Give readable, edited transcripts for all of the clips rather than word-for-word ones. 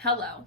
Hello,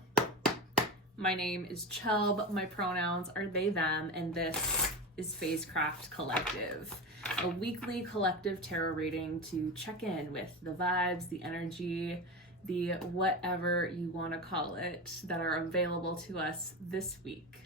my name is Chubb, my pronouns are they, them, and this is Phasecraft Collective, a weekly collective tarot reading to check in with the vibes, the energy, the whatever you want to call it that are available to us this week.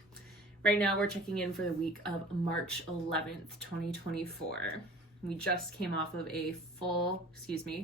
Right now we're checking in for the week of March 11th, 2024. We just came off of a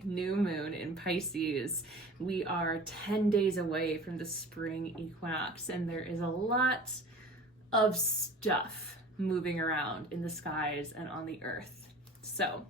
new moon in Pisces. We are 10 days away from the spring equinox, and there is a lot of stuff moving around in the skies and on the earth. So,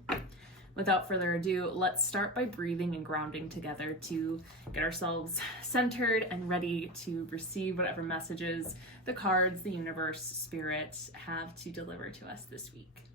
without further ado, let's start by breathing and grounding together to get ourselves centered and ready to receive whatever messages the cards, the universe, spirit have to deliver to us this week.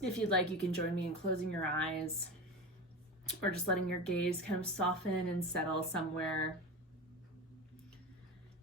If you'd like, you can join me in closing your eyes or just letting your gaze kind of soften and settle somewhere.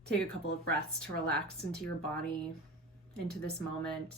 Take a couple of breaths to relax into your body, into this moment.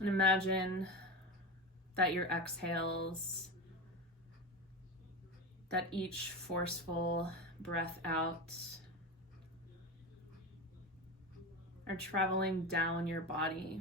And imagine that your exhales, that each forceful breath out are traveling down your body,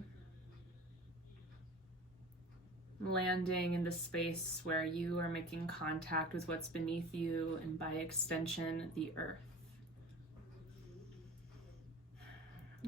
landing in the space where you are making contact with what's beneath you and by extension, the earth.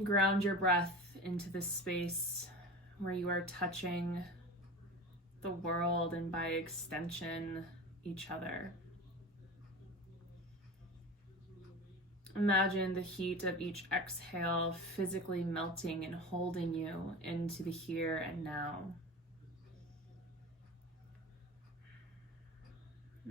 Ground your breath into this space where you are touching the world and by extension, each other. Imagine the heat of each exhale physically melting and holding you into the here and now.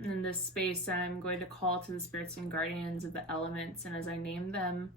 In this space, I'm going to call to the spirits and guardians of the elements, and as I name them,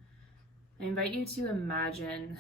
I invite you to imagine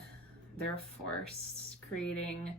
their force creating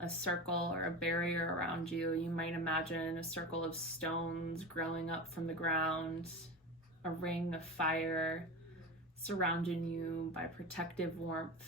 a circle or a barrier around you. You might imagine a circle of stones growing up from the ground, a ring of fire surrounding you by protective warmth,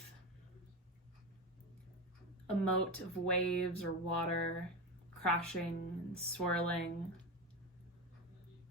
a moat of waves or water crashing and swirling,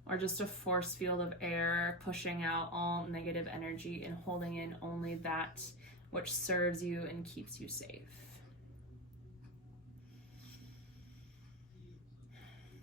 or just a force field of air pushing out all negative energy and holding in only that which serves you and keeps you safe.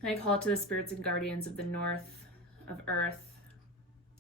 I call to the spirits and guardians of the north, of earth,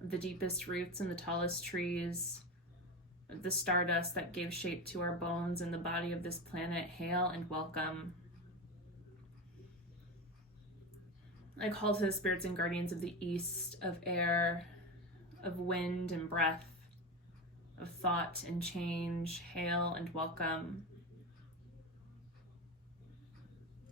of the deepest roots and the tallest trees, of the stardust that gave shape to our bones and the body of this planet. Hail and welcome. I call to the spirits and guardians of the east, of air, of wind and breath, of thought and change. Hail and welcome.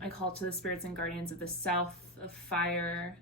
I call to the spirits and guardians of the south, of fire,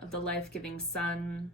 of the life-giving sun,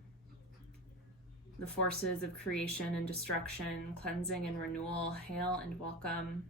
the forces of creation and destruction, cleansing and renewal. Hail and welcome.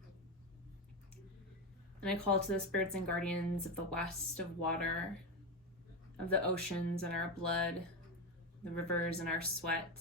And I call to the spirits and guardians of the west, of water, of the oceans and our blood, the rivers and our sweat,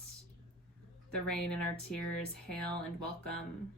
the rain and our tears. Hail and welcome.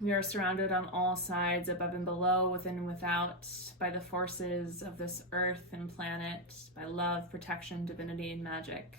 We are surrounded on all sides, above and below, within and without, by the forces of this earth and planet, by love, protection, divinity, and magic.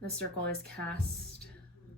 The circle is cast,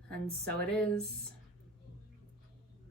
and so it is.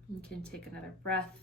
You can take another breath,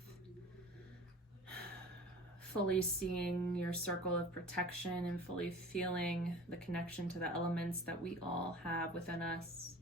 fully seeing your circle of protection and fully feeling the connection to the elements that we all have within us.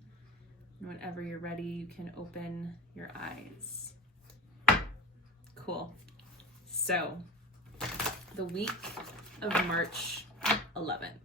And whenever you're ready, you can open your eyes. Cool. So, the week of March 11th.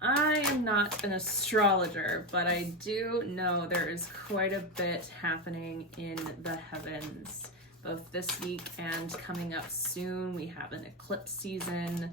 I am not an astrologer, but I do know there is quite a bit happening in the heavens, both this week and coming up soon. We have an eclipse season,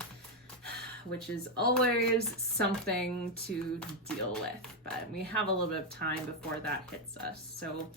which is always something to deal with, but we have a little bit of time before that hits us. So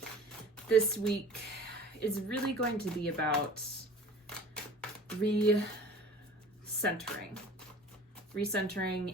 this week is really going to be about recentering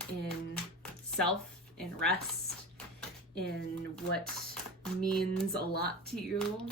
in self, in rest, in what means a lot to you,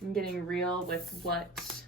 and getting real with what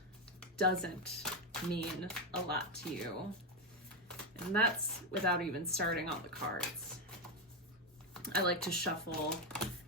doesn't mean a lot to you. And that's without even starting on the cards. I like to shuffle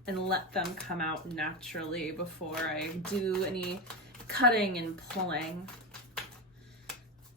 and let them come out naturally before I do any cutting and pulling.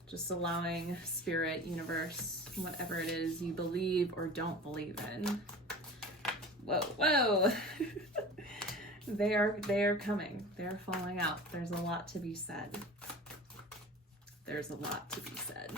Just allowing spirit, universe, whatever it is you believe or don't believe in. Whoa, whoa. They are coming. They're falling out. There's a lot to be said. There's a lot to be said.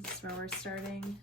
This is where we're starting.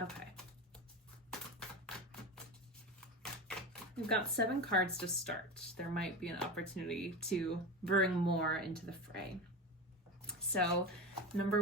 Okay. We've got 7 cards to start. There might be an opportunity to bring more into the fray. So, number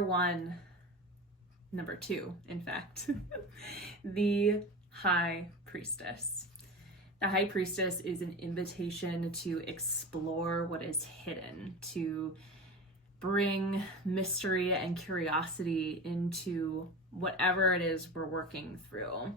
2, in fact, the High Priestess. The High Priestess is an invitation to explore what is hidden, to bring mystery and curiosity into whatever it is we're working through.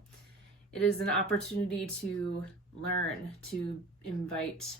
It is an opportunity to learn, to invite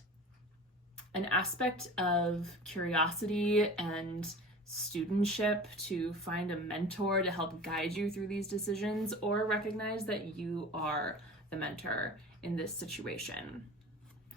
an aspect of curiosity and studentship, to find a mentor to help guide you through these decisions, or recognize that you are the mentor in this situation.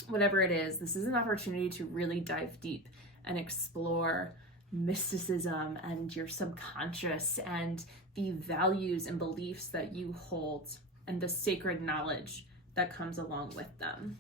Whatever it is, this is an opportunity to really dive deep and explore mysticism and your subconscious and the values and beliefs that you hold and the sacred knowledge that comes along with them.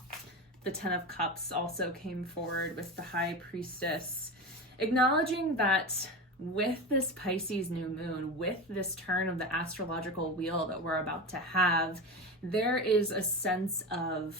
The 10 of Cups also came forward with the High Priestess, acknowledging that with this Pisces new moon, with this turn of the astrological wheel that we're about to have, there is a sense of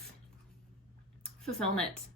fulfillment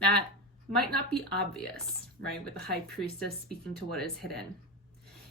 that might not be obvious, right? With the High Priestess speaking to what is hidden.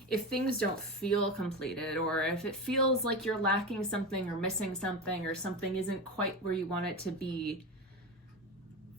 If things don't feel completed, or if it feels like you're lacking something or missing something, or something isn't quite where you want it to be,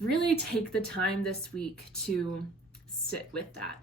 really take the time this week to sit with that,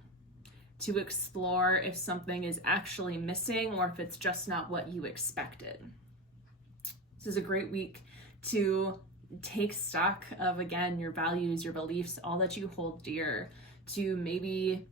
to explore if something is actually missing or if it's just not what you expected. This is a great week to take stock of, again, your values, your beliefs, all that you hold dear, to maybe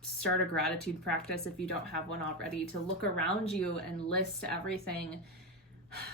start a gratitude practice if you don't have one already, to look around you and list everything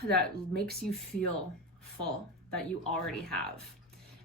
that makes you feel full, that you already have.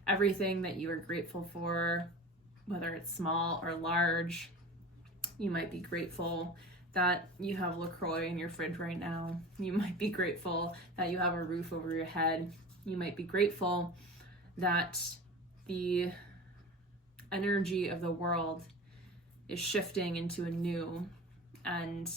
Everything that you are grateful for, whether it's small or large. You might be grateful that you have LaCroix in your fridge right now. You might be grateful that you have a roof over your head. You might be grateful that the energy of the world is shifting into a new and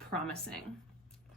promising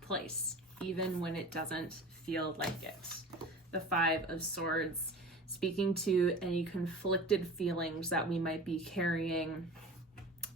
place, even when it doesn't feel like it. The 5 of Swords, speaking to any conflicted feelings that we might be carrying,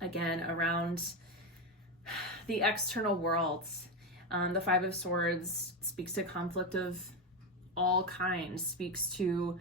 again, around the external world. The 5 of Swords speaks to conflict of all kinds, speaks to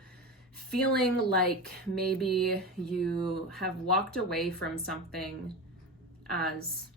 feeling like maybe you have walked away from something as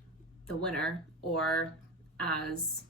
the winner, or as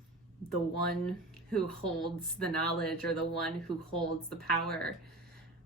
the one who holds the knowledge, or the one who holds the power,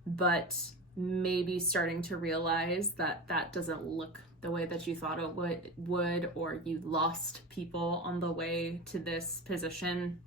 but maybe starting to realize that that doesn't look the way that you thought it would, or you lost people on the way to this position.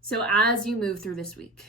So as you move through this week,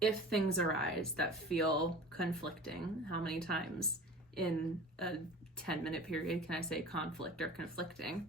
if things arise that feel conflicting, how many times in a 10-minute period can I say conflict or conflicting?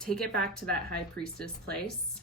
Take it back to that High Priestess place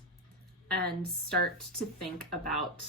and start to think about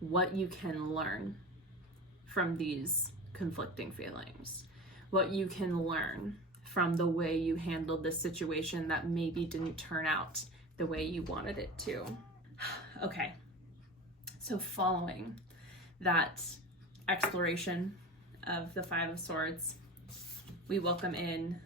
what you can learn from these conflicting feelings, what you can learn from the way you handled this situation that maybe didn't turn out the way you wanted it to. Okay, so following that exploration of the 5 of Swords, we welcome in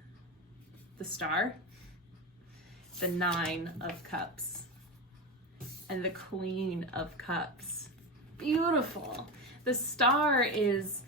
the Star, the 9 of Cups, and the Queen of Cups. Beautiful. The Star is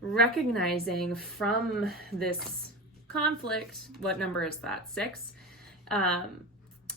recognizing from this conflict, what number is that? 6?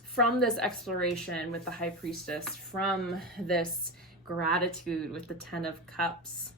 From this exploration with the High Priestess, from this gratitude with the 10 of Cups,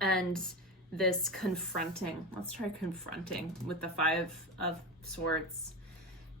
and this confronting, let's try confronting with the 5 of Swords,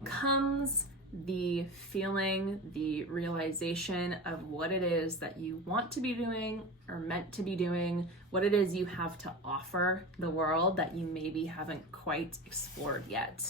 comes the feeling, the realization of what it is that you want to be doing or meant to be doing, what it is you have to offer the world that you maybe haven't quite explored yet.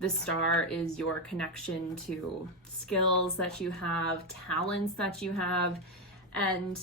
The Star is your connection to skills that you have, talents that you have, and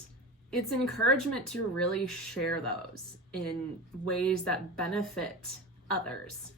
it's encouragement to really share those in ways that benefit others.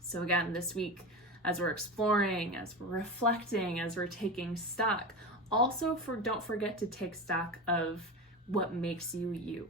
So again, this week, as we're exploring, as we're reflecting, as we're taking stock, also don't forget to take stock of what makes you you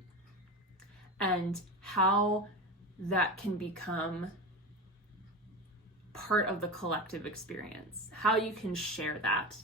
and how that can become part of the collective experience, how you can share that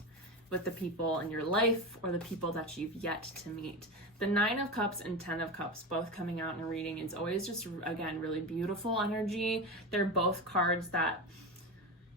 with the people in your life or the people that you've yet to meet. The 9 of Cups and 10 of Cups both coming out in a reading is always just, again, really beautiful energy. They're both cards that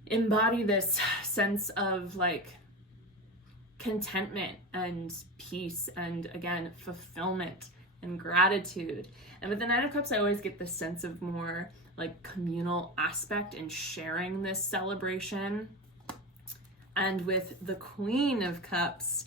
embody this sense of like contentment and peace and, again, fulfillment and gratitude. And with the 9 of Cups, I always get this sense of more like communal aspect and sharing this celebration. And with the Queen of Cups,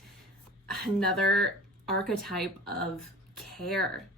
another archetype of care,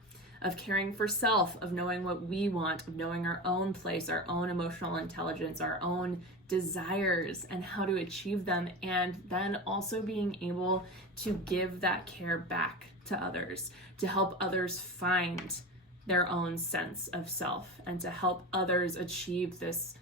of caring for self, of knowing what we want, of knowing our own place, our own emotional intelligence, our own desires and how to achieve them, and then also being able to give that care back to others, to help others find their own sense of self and to help others achieve this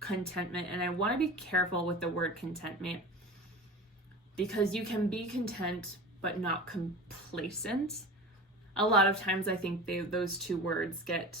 contentment. And I want to be careful with the word contentment because you can be content but not complacent. A lot of times I think those two words get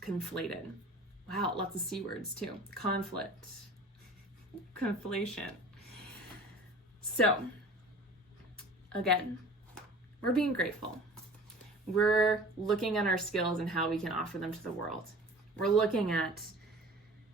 conflated. Wow, lots of C words too. Conflict, conflation. So again, we're being grateful. We're looking at our skills and how we can offer them to the world. We're looking at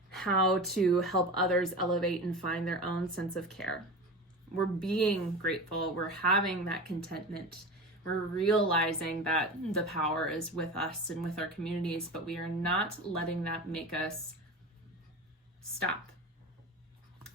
how to help others elevate and find their own sense of care. We're being grateful. We're having that contentment. We're realizing that the power is with us and with our communities, but we are not letting that make us stop.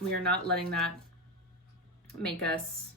We are not letting that make us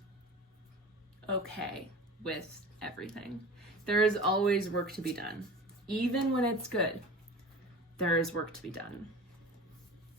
okay with everything. There is always work to be done. Even when it's good, there is work to be done.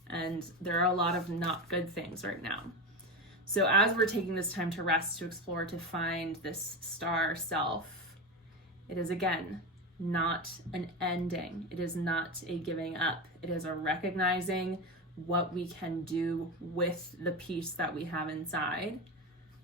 And there are a lot of not good things right now. So as we're taking this time to rest, to explore, to find this star self, it is again not an ending. It is not a giving up. It is a recognizing what we can do with the peace that we have inside,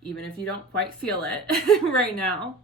even if you don't quite feel it right now,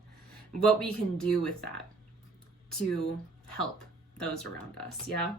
what we can do with that to help those around us, yeah?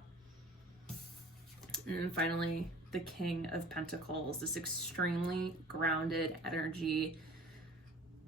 And then finally, the King of Pentacles, this extremely grounded energy,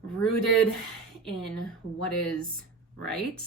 rooted in what is right,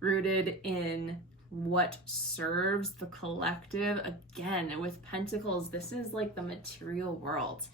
rooted in what serves the collective. Again, with Pentacles, this is like the material world.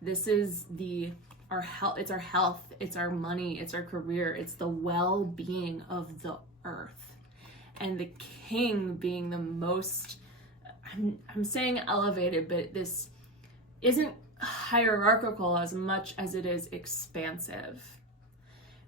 This is our health, it's our health, it's our money, it's our career, it's the well-being of the earth. And the King being the most, I'm saying elevated, but this isn't hierarchical as much as it is expansive.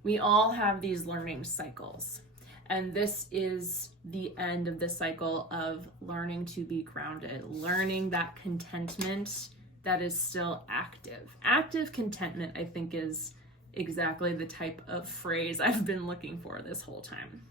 We all have these learning cycles, and this is the end of the cycle of learning to be grounded, learning that contentment that is still active. Active contentment, I think, is exactly the type of phrase I've been looking for this whole time.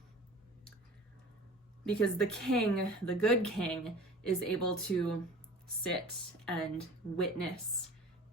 Because the King, the good King, is able to sit and witness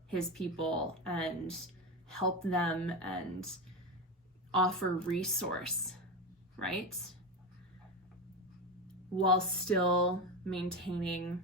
his people and help them and offer resource, right? While still maintaining,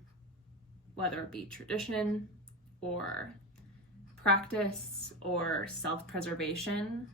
whether it be tradition or practice or self-preservation,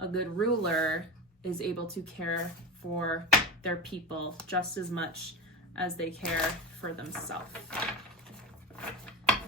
A good ruler is able to care for their people just as much as they care for themselves.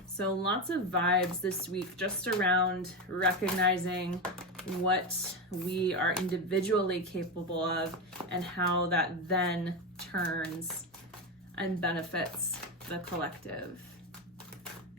So lots of vibes this week just around recognizing what we are individually capable of and how that then turns and benefits the collective.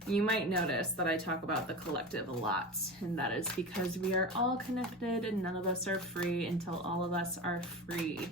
You might notice that I talk about the collective a lot, and that is because we are all connected and none of us are free until all of us are free.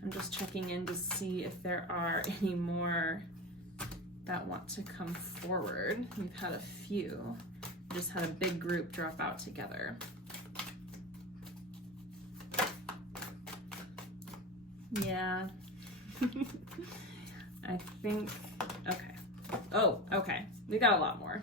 I'm just checking in to see if there are any more that want to come forward. We've had a few. We just had a big group drop out together. Yeah. I think, okay. Oh, okay. We got a lot more.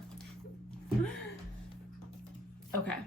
Okay.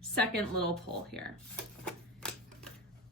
Second little pull here.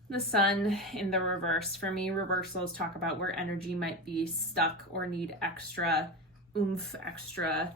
The sun in the reverse. For me, reversals talk about where energy might be stuck or need extra oomph, extra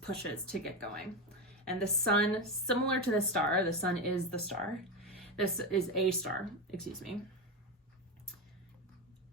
pushes to get going. And the sun, similar to the star, the sun is the star. This is a star, excuse me.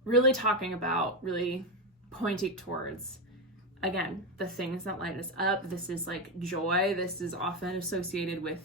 Really talking about, really pointing towards, again, the things that light us up. This is like joy. This is often associated with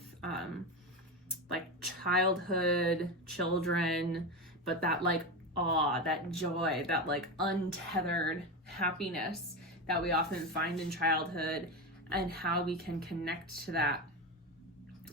like childhood, children, but that like awe, that joy, that like untethered happiness that we often find in childhood, and how we can connect to that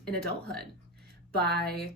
in adulthood by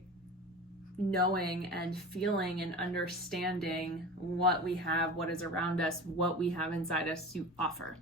knowing and feeling and understanding what we have, what is around us, what we have inside us to offer.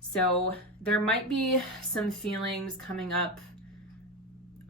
So there might be some feelings coming up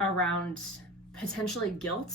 around potentially guilt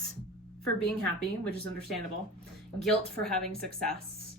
for being happy, which is understandable, guilt for having success,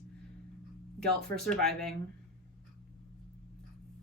guilt for surviving,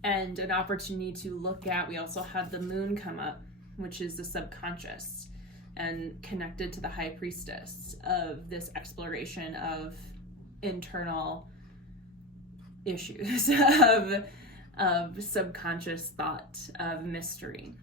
and an opportunity to look at, we also had the moon come up, which is the subconscious, and connected to the high priestess of this exploration of internal issues, of subconscious thought, of mystery.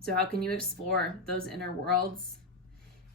So how can you explore those inner worlds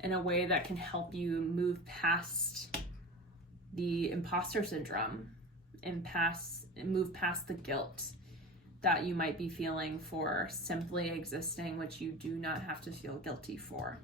in a way that can help you move past the imposter syndrome and move past the guilt that you might be feeling for simply existing, which you do not have to feel guilty for.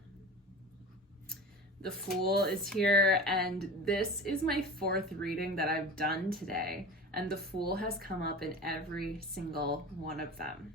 The Fool is here, and this is my 4th reading that I've done today, and the Fool has come up in every single one of them.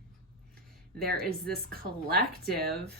There is this collective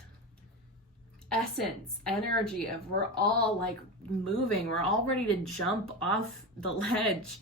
essence, energy of we're all like moving, we're all ready to jump off the ledge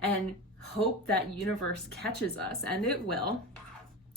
and hope that universe catches us, and it will.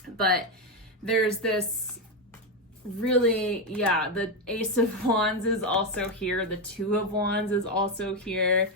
But there's this really, the Ace of Wands is also here, the Two of Wands is also here,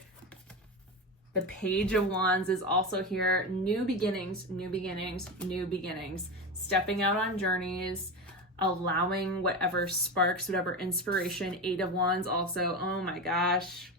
the Page of Wands is also here. New beginnings, new beginnings, new beginnings. Stepping out on journeys, allowing whatever sparks, whatever inspiration. 8 of Wands also, oh my gosh.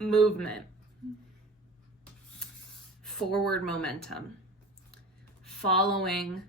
Movement. Forward momentum. Following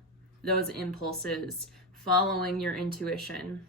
those impulses, following your intuition.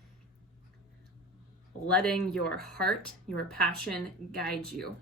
Letting your heart, your passion guide you.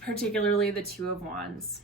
Particularly the Two of Wands,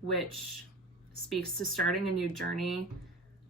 which speaks to starting a new journey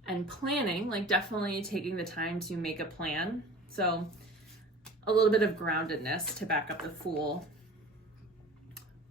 and planning, like definitely taking the time to make a plan. So a little bit of groundedness to back up the Fool,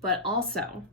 but also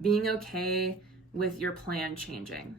being okay with your plan changing,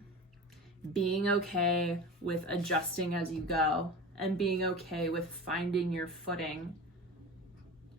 being okay with adjusting as you go, and being okay with finding your footing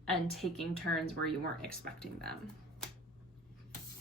and taking turns where you weren't expecting them.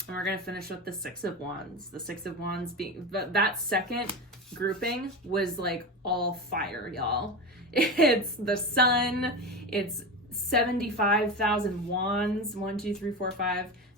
And we're going to finish with the Six of Wands. The Six of Wands being, that second grouping was like all fire, y'all. It's the sun, it's 75,000 wands, 1, 2, 3, 4,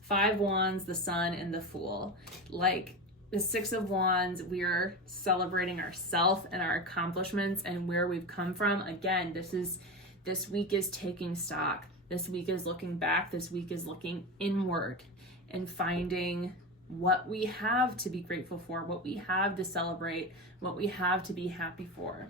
5 wands, the sun, and the Fool. Like the Six of Wands, we are celebrating ourselves and our accomplishments and where we've come from. Again, this week is taking stock. This week is looking back. This week is looking inward and finding what we have to be grateful for, what we have to celebrate, what we have to be happy for,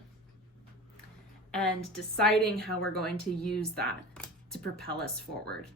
and deciding how we're going to use that to propel us forward,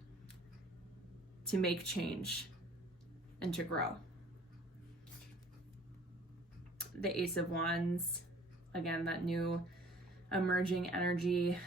to make change, and to grow. The Ace of Wands, again, that new emerging energy,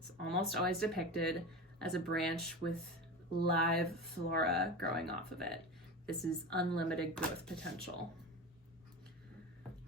is almost always depicted as a branch with live flora growing off of it. This is unlimited growth potential.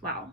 Wow,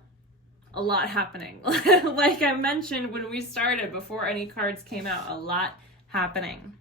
a lot happening. Like I mentioned when we started, before any cards came out, a lot happening.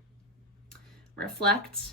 Reflect,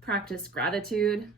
practice gratitude,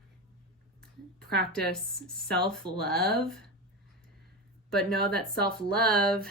practice self-love, but know that self-love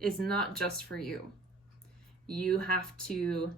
is not just for you. You have to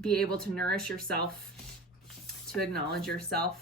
be able to nourish yourself, to acknowledge yourself,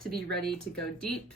to be ready to go deep,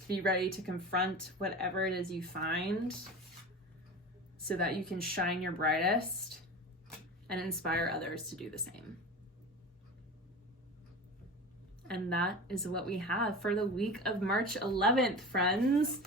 to be ready to confront whatever it is you find so that you can shine your brightest and inspire others to do the same. And that is what we have for the week of March 11th, friends.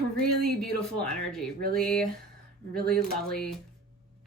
Really beautiful energy, really lovely,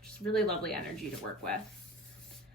just really lovely energy to work with.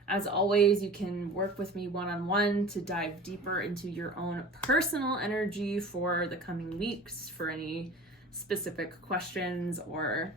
As always, you can work with me one-on-one to dive deeper into your own personal energy for the coming weeks, for any specific questions or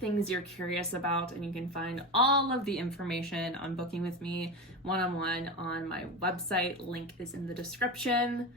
things you're curious about, and you can find all of the information on booking with me one-on-one on my website. Link is in the description.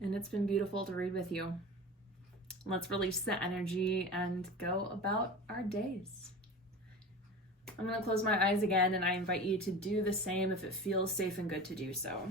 And it's been beautiful to read with you. Let's release the energy and go about our days. I'm going to close my eyes again, and I invite you to do the same if it feels safe and good to do so.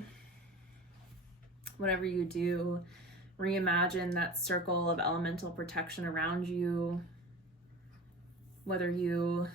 Whatever you do, reimagine that circle of elemental protection around you. Whether you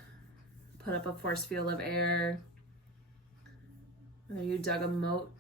put up a force field of air, whether you dug a moat,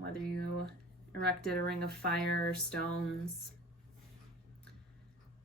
whether you erected a ring of fire or stones.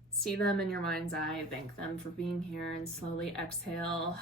See them in your mind's eye, thank them for being here, and slowly exhale,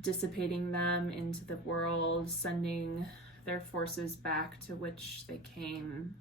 dissipating them into the world, sending their forces back to which they came.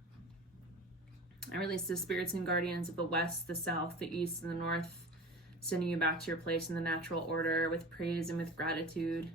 I release the spirits and guardians of the west, the south, the east, and the north, sending you back to your place in the natural order with praise and with gratitude.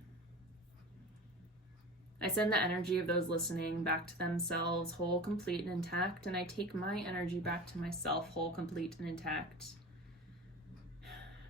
I send the energy of those listening back to themselves, whole, complete, and intact, and I take my energy back to myself, whole, complete, and intact.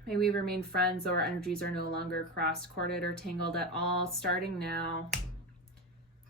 May we remain friends, though our energies are no longer cross-corded or tangled at all. Starting now,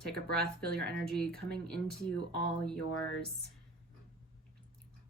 take a breath, feel your energy coming into you, all yours.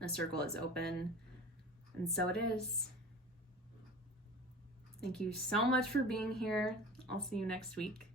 The circle is open, and so it is. Thank you so much for being here. I'll see you next week.